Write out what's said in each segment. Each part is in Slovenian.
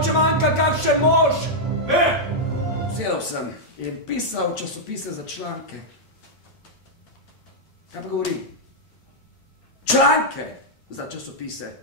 mogoče manjka kakšen mož. Sedel sem in pisal časopise za članke. Kaj pa govori? Članke za časopise.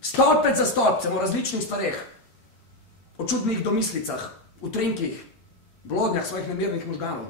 Stolpec za stolpcem o različnih stvareh. O čudnih domislicah, utrinkih, blodnjah svojih nemirnih možganov.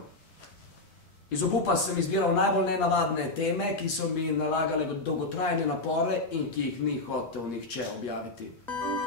Iz obupa sem izbiral najbolj nenavadne teme, ki so mi nalagale dolgotrajne napore in ki jih ni hotel nihče objaviti.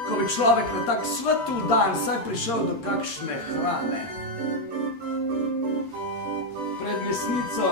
Ko bi človek na tak svetul dan vsaj prišel do kakšne hrane. Pred mesnico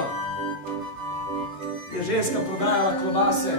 je ženska prodajala klobase.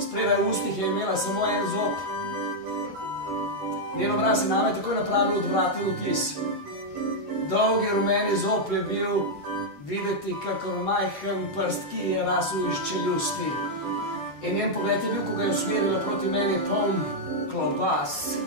Spredaj v ustih je imela samo en zob. Njen obraz je name takoj napravil odvraten vtis. Dolgi rumeni zob je bil videti kakor majhen prst, ki je rasel iz čeljusti. In njen pogled je bil, ko ga je usmerila proti meni, poln klobas.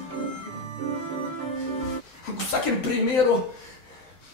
V vsakem primeru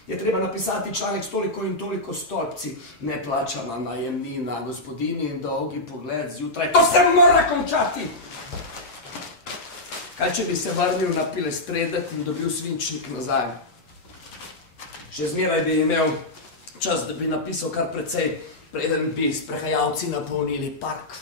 je treba napisati članek s toliko in toliko stolpci. Neplačana najemnina, gospodini in dolgi pogled zjutraj. To se mora končati! Kaj, če bi se vrnil na Pilestredet in dobil svinčnik nazaj? Še zmeraj bi imel čas, da bi napisal kar precej, preden bi sprehajalci napolnili park.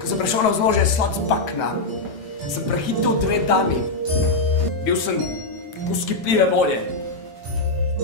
Ko sem prišel na vznožje Slotspakna, sem prehitel 2 dami. Bil sem uskipljive volje.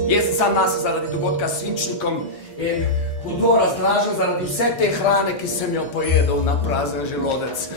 Jaz sem sam nase zaradi dogodka s svinčnikom in hudo razdražen zaradi vse te hrane, ki sem jo pojedel na prazen želodec.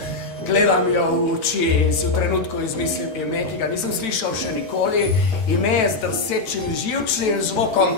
Gledam jo v oči in si v trenutku izmislim ime, ki ga nisem slišal še nikoli. Ime je z drsečim živčnim zvokom.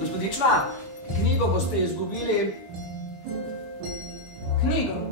Gospodična, knjigo boste izgubili. Knjigo?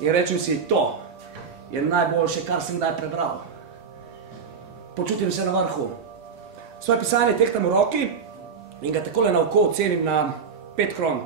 In rečem si, to je najboljše, kar sem kdaj prebral. Počutim se na vrhu. Svoje pisanje tehtam v roki in ga takole na oko ocenim na 5 kron.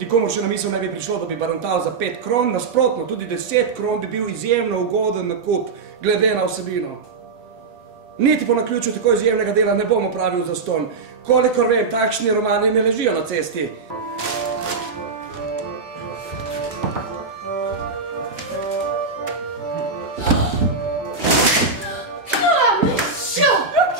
Nikomu še na misel ne bi prišlo, da bi barantal za 5 kron, nasprotno, tudi 10 kron bi bil izjemno ugoden nakup, glede na vsebino. Niti po naključju tako izjemnega dela ne bom opravil zastonj. Kolikor vem, takšni romani ne ležijo na cesti.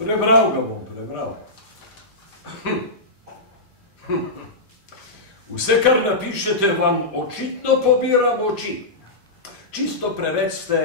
Prebral ga bom, prebral. Vse, kar napišete, vam očitno pobira moči. Čisto preveč ste,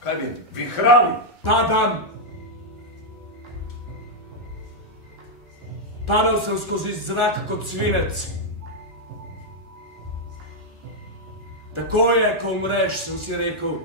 kaj bi, vihrali. Ta dan padal sem skozi zrak kot svinec. Tako je, ko umreš, sem si rekel,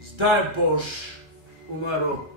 zdaj boš umrl.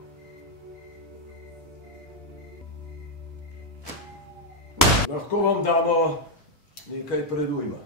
Lahko vam damo nekaj predujma.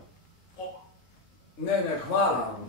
Ne, hvala.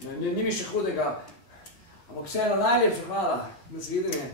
Ni mi še hudega. Ampak vseeno najlepša hvala. Nasvidenje.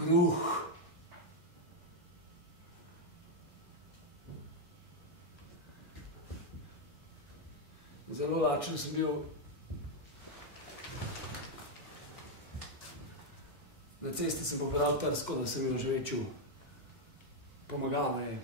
Kruh. Zelo lačen sem bil. Na cesti sem pobral trsko, da sem jo žvečil. Pomagala je.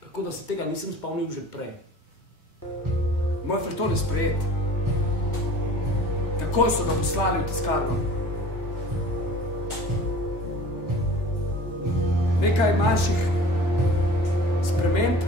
Kako da se tega nisem spomnil že prej. Moj feljton je sprejet. Takoj so ga poslali v tiskarno. Nekaj manjših sprememb,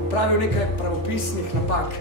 popravil nekaj pravopisnih napak.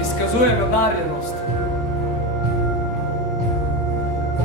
Izkazuje nadarjenost.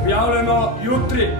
Objavljeno jutri.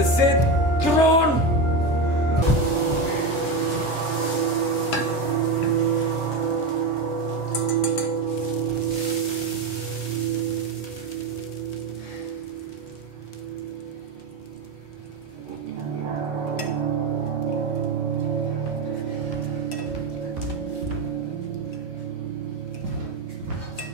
10 kron.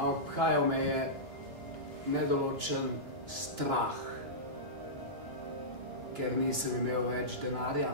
Obhajal me je nedoločen strah, ker nisem imel več denarja.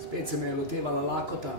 Spet se me je lotevala lakota.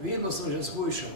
Vedno sem že shujšal.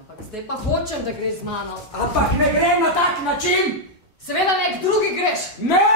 Ampak zdaj pa hočem, da greš z mano. Ampak ne grem na tak način! Seveda nek drugi greš! Ne!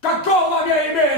Kako vam je ime?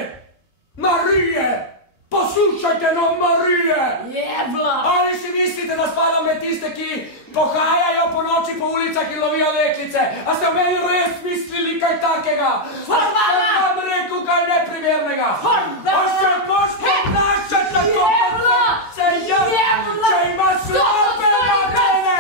Marije! Poslušajte, no, Marije! Jebla! Ali si mislite, da spadam med tiste, ki pohajajo po noči po ulicah in lovijo deklice? A ste v meni res mislili kaj takega? Horvala! A sem vam rekel kaj neprimernega? Horvala! A se boš ponašati tako, Jebla! se jaz, Jebla! če imaš slabe namene,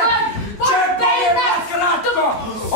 če povem na kratko,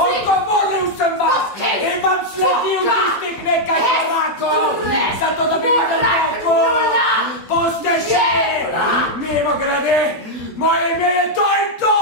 odgovoril sem vas in vam sledil tistih nekaj korakov, zato da bi me nekako boste še mimo grede, moje ime je to in to!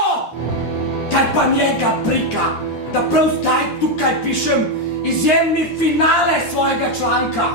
Kar pa njega prika, da prav zdaj tukaj pišem izjemni finale svojega članka.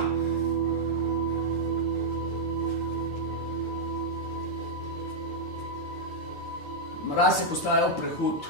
Mraz je postajal prehud.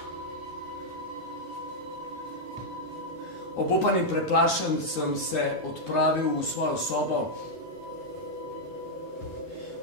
Obupan in preplašen sem se odpravil v svojo sobo.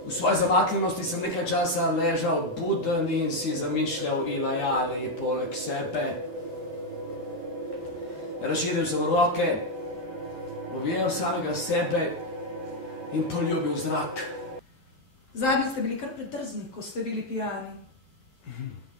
V svoji zamakljenosti sem nekaj časa ležal buden in si zamišljal ilajali poleg sebe. Razširil sem roke, ovijal samega sebe in poljubil zrak. Zadnji ste bili kar predrzni, ko ste bili pijani.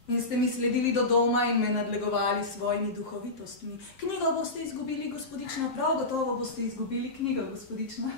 In ste mi sledili do doma in me nadlegovali s svojimi duhovitostmi. Knjigo boste izgubili, gospodična, prav gotovo boste izgubili knjigo, gospodična.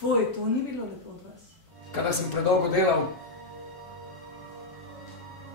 Foj, to ni bilo lepo od vas. Kadar sem predolgo delal,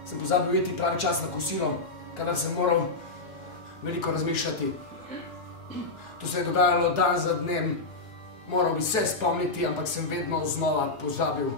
sem pozabil iti pravi čas na kosilo, kadar sem moral veliko razmišljati. To se je dogajalo dan za dnem, moral bi se spomniti, ampak sem vedno znova pozabil.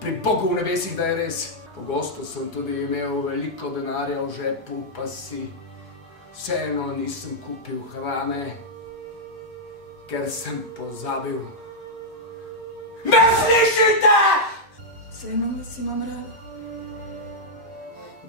Pri Bogu v nebesih, da je res. Pogosto sem tudi imel veliko denarja v žepu, pa si vseeno nisem kupil hrane, ker sem pozabil. Me slišite? Vseeno, da si imam rada.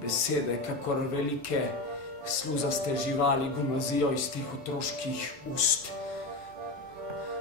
Besede, kakor velike sluzaste živali gomazijo iz tih otroških ust.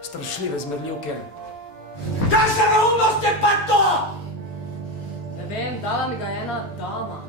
Strašljive zmerljivke. Kakšna neumnost je pa to? Ne vem, dala mi ga ena dama.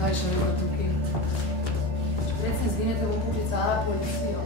Kaj še vedno tukaj? Če pred se zginete, bom poklicala policijo.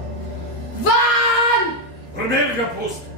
Van! Premel ga pusti,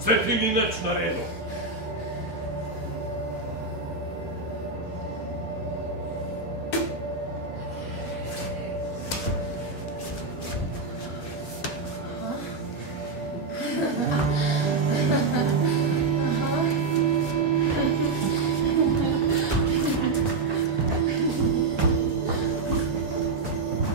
zdaj ti ni nič naredil.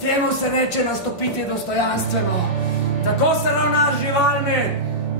Temu se reče nastopiti dostojanstveno. Tako se ravna z živalmi.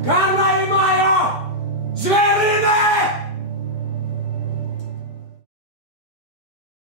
Kar naj imajo zverine!